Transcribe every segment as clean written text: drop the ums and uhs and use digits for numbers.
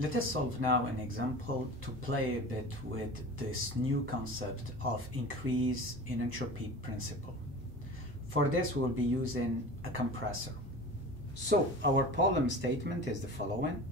Let us solve now an example to play a bit with this new concept of increase in entropy principle. For this, we'll be using a compressor. So our problem statement is the following.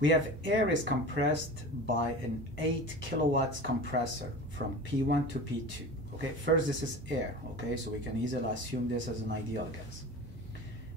We have air is compressed by an 8 kilowatts compressor from P1 to P2. Okay, first this is air, okay, so we can easily assume this as an ideal gas.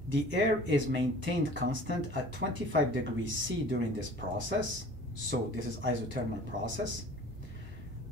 The air is maintained constant at 25 degrees C during this process, so this is isothermal process,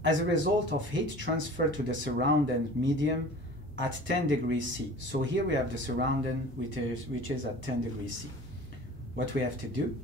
as a result of heat transfer to the surrounding medium at 10 degrees C. So here we have the surrounding which is at 10 degrees C. What we have to do?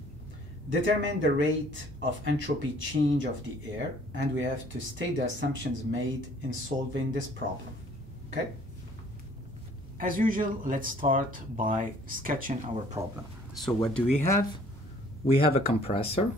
Determine the rate of entropy change of the air, and we have to state the assumptions made in solving this problem. Okay? As usual, let's start by sketching our problem. So what do we have? We have a compressor.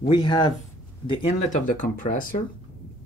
We have the inlet of the compressor.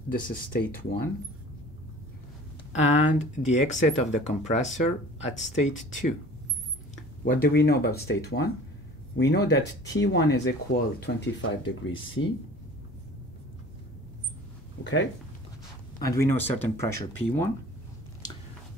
This is state 1. And the exit of the compressor at state 2. What do we know about state 1? We know that T1 is equal to 25 degrees C, okay? And we know certain pressure P1.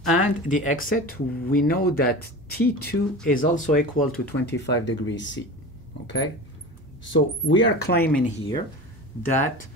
And the exit, we know that T2 is also equal to 25 degrees C, okay? So we are claiming here that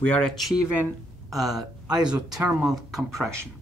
we are achieving isothermal compression.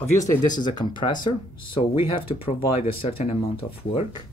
Obviously, this is a compressor, so we have to provide a certain amount of work.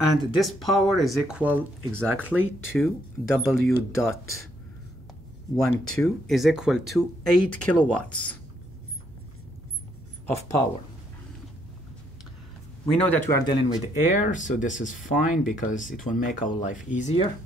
And this power is equal exactly to W dot 12 is equal to 8 kilowatts of power. We know that we are dealing with air, so this is fine because it will make our life easier.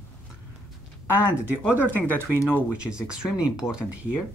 And the other thing that we know, which is extremely important here,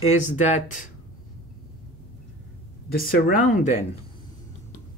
is that the surrounding,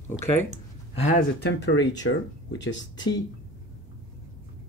okay, has a temperature, which is T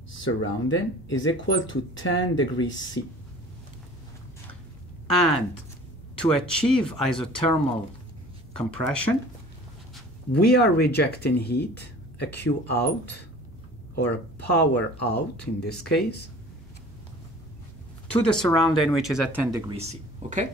surrounding, is equal to 10 degrees C. And to achieve isothermal compression, we are rejecting heat, a Q out, or a power out in this case, to the surrounding, which is at 10 degrees C, okay?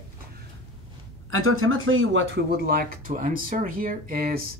And ultimately, what we would like to answer here is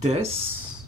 this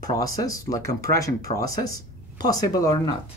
process, like compression process, possible or not?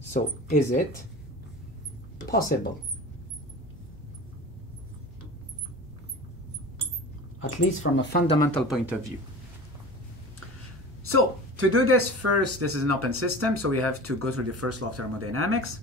So, is it possible? At least from a fundamental point of view. So, to do this first, this is an open system, so we have to go through the first law of thermodynamics.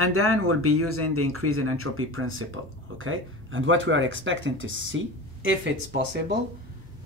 And then we'll be using the increase in entropy principle, okay? And what we are expecting to see, if it's possible,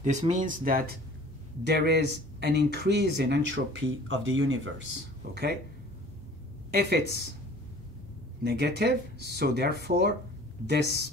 this means that there is an increase in entropy of the universe, okay? If it's negative, so therefore this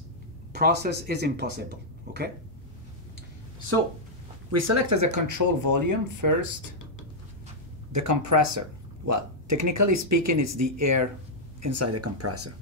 process is impossible, okay? So we select as a control volume first the compressor. Well, technically speaking, it's the air inside the compressor.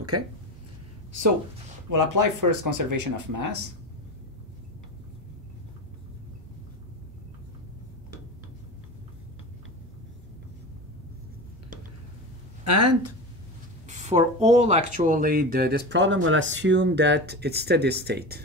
Okay? So we'll apply first conservation of mass. And for all actually, this problem will assume that it's steady state.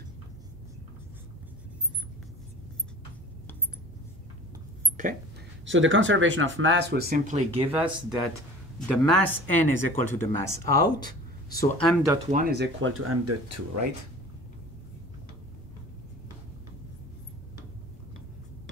Okay? So the conservation of mass will simply give us that the mass n is equal to the mass out. So m dot 1 is equal to m dot 2, right?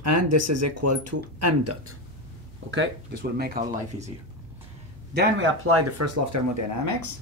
And this is equal to m dot. Okay? This will make our life easier. Then we apply the first law of thermodynamics.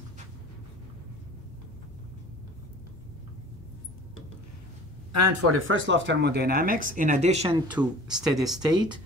And for the first law of thermodynamics, in addition to steady state,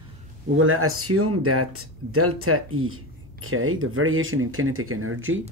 we will assume that delta E K, the variation in kinetic energy,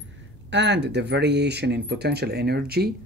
and the variation in potential energy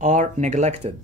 are neglected.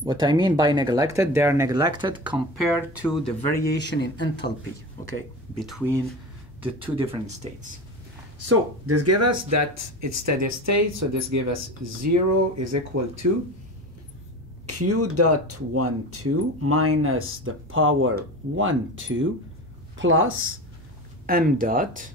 What I mean by neglected, they are neglected compared to the variation in enthalpy, okay, between the two different states. So this gives us that it's steady state, so this gives us 0 is equal to q dot 1, 2 minus the power 1, 2 plus m dot,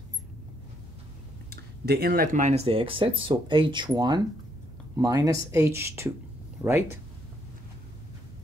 the inlet minus the exit, so h1 minus h2, right?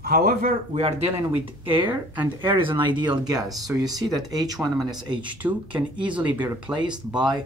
However, we are dealing with air, and air is an ideal gas. So you see that h1 minus h2 can easily be replaced by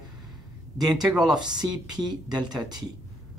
the integral of Cp delta T.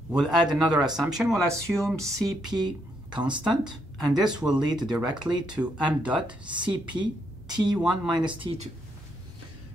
We'll add another assumption. We'll assume Cp constant, and this will lead directly to m dot Cp T1 minus T2.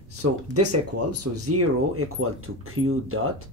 So this equals, so 0 equal to q dot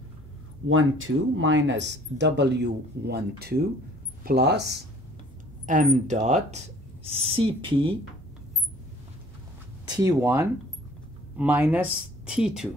1, 2 minus W1, 2 plus m dot Cp T1 minus T2.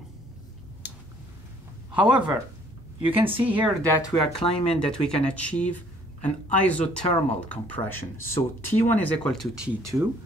However, you can see here that we are claiming that we can achieve an isothermal compression. So T1 is equal to T2.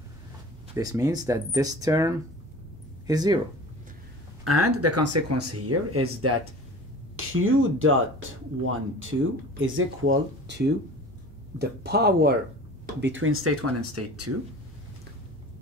This means that this term is 0. And the consequence here is that q dot 1, 2 is equal to the power between state 1 and state 2.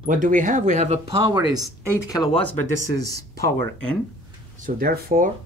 What do we have? We have a power is 8 kilowatts, but this is power in. So therefore,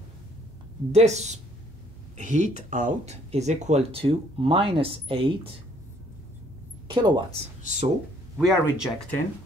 this heat out is equal to minus 8 kilowatts. So we are rejecting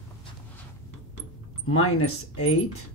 minus 8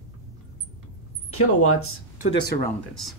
kilowatts to the surroundings.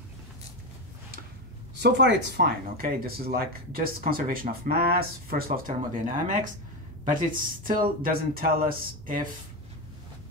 So far it's fine, okay? This is like just conservation of mass, first law of thermodynamics, but it still doesn't tell us if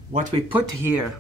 what we put here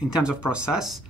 in terms of process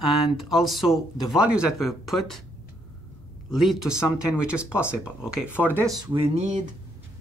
and also the values that we put lead to something which is possible, okay? For this, we need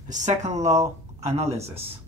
a second law analysis.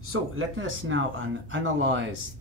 So let us now analyze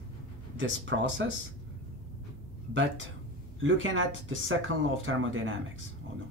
this process, but looking at the second law of thermodynamics. Oh no.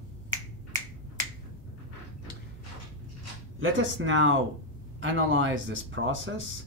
Let us now analyze this process,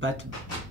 but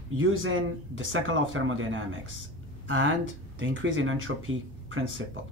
using the second law of thermodynamics and the increase in entropy principle.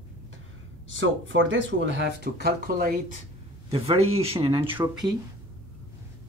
So for this, we will have to calculate the variation in entropy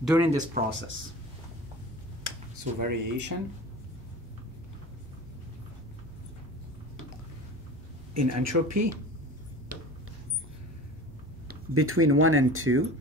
during this process. So variation in entropy between 1 and 2,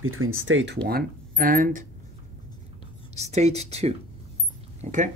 between state 1 and state 2, okay?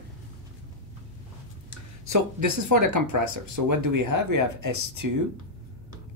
So this is for the compressor. So what do we have? We have S2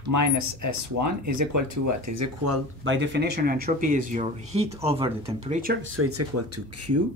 minus S1 is equal to what? Is equal, by definition, entropy is your heat over the temperature, so it's equal to Q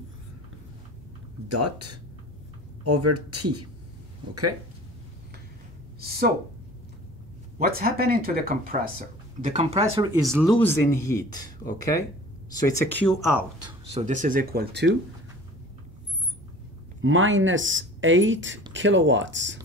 dot over T, okay? So what's happening to the compressor? The compressor is losing heat, okay? So it's a Q out. So this is equal to minus 8 kilowatts.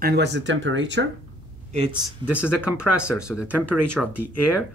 And what's the temperature? This is the compressor. So the temperature of the air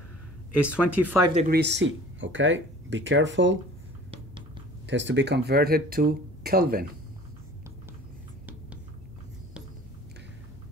is 25 degrees C, okay? Be careful. It has to be converted to Kelvin.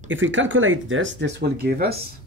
If we calculate this, this will give us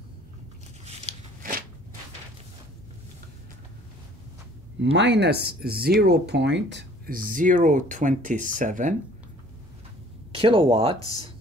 minus 0.027 kilowatts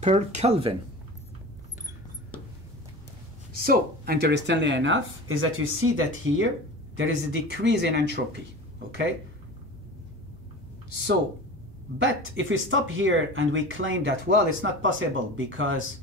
per Kelvin. So, interestingly enough, is that you see that here there is a decrease in entropy, okay? So, but if we stop here and we claim that, well, it's not possible because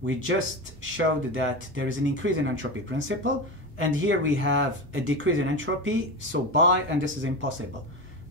we just showed that there is an increase in entropy principle, and here we have a decrease in entropy, so and this is impossible.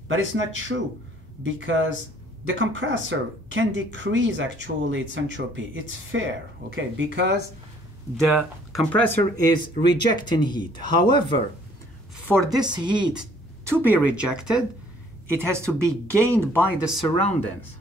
But it's not true, because the compressor can decrease actually its entropy. It's fair, okay, because the compressor is rejecting heat. However, for this heat to be rejected, it has to be gained by the surroundings,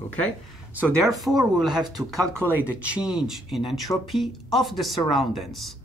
okay? So therefore, we will have to calculate the change in entropy of the surroundings,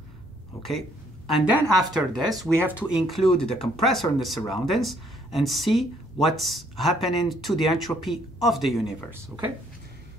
okay? And then after this, we have to include the compressor in the surroundings and see what's happening to the entropy of the universe, okay?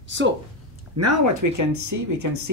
So now what we can see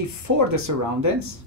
for the surroundings,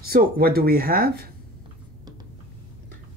so what do we have?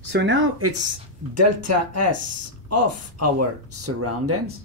So now it's delta S of our surroundings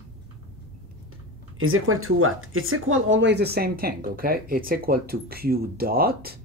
is equal to what? It's equal always the same thing, okay? It's equal to Q dot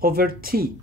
over T.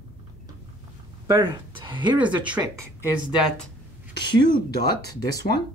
But here is the trick, is that Q dot, this one,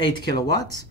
8 kilowatts,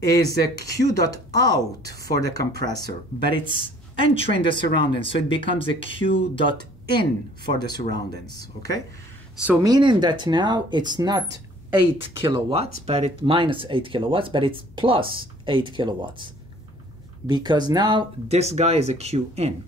is a Q dot out for the compressor, but it's entering the surroundings, so it becomes a Q dot in for the surroundings, okay? So meaning that now it's not 8 kilowatts, but it's minus 8 kilowatts, but it's plus 8 kilowatts. Because now this guy is a Q in.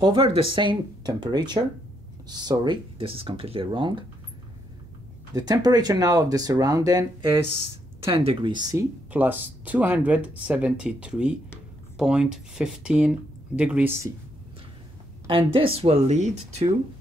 Over the same temperature, sorry, this is completely wrong. The temperature now of the surrounding is 10 degrees C plus 273.15 degrees C. And this will lead to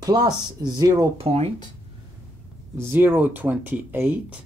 plus 0.028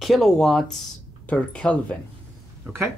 kilowatts per Kelvin, okay?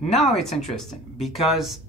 Now it's interesting because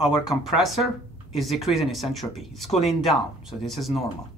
our compressor is decreasing its entropy. It's cooling down, so this is normal.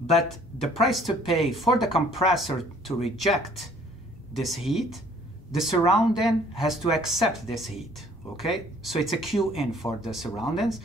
But the price to pay for the compressor to reject this heat, the surrounding has to accept this heat, okay? So it's a Q in for the surroundings.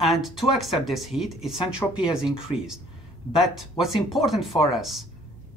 And to accept this heat, its entropy has increased. But what's important for us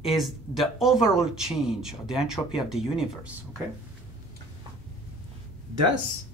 is the overall change of the entropy of the universe, okay? Thus,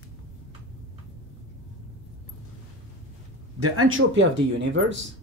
the entropy of the universe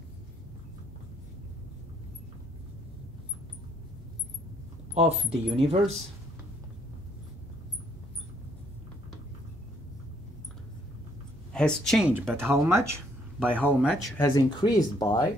has changed, but how much? By how much? Has increased by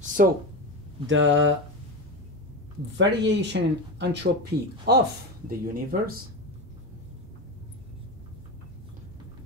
so the variation in entropy of the universe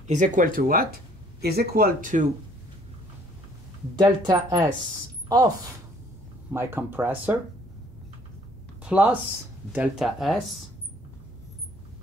is equal to what? Is equal to delta S of my compressor plus delta S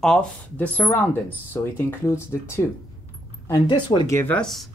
of the surroundings. So it includes the two. And this will give us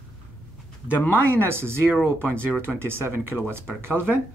the minus 0.027 kilowatts per Kelvin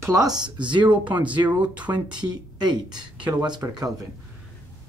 plus 0.028 kilowatts per Kelvin.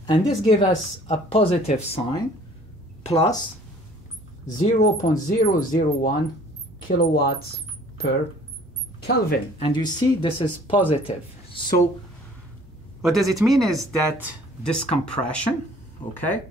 And this gives us a positive sign plus 0.001 kilowatts per Kelvin. And you see this is positive. So what does it mean is that this compression, okay,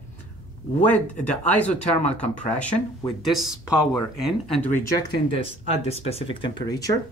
with the isothermal compression, with this power in and rejecting this at the specific temperature,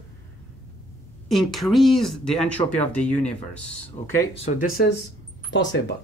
increase the entropy of the universe, okay? So this is possible.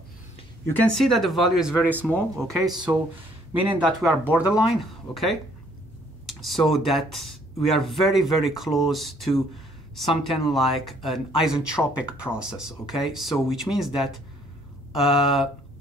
You can see that the value is very small, okay? So meaning that we are borderline, okay? So that we are very, very close to something like an isentropic process, okay? So which means that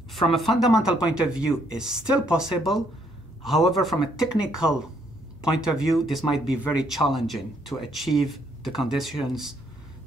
from a fundamental point of view, it's still possible. However, from a technical point of view, this might be very challenging to achieve the conditions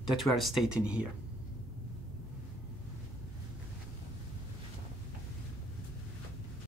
that we are stating here.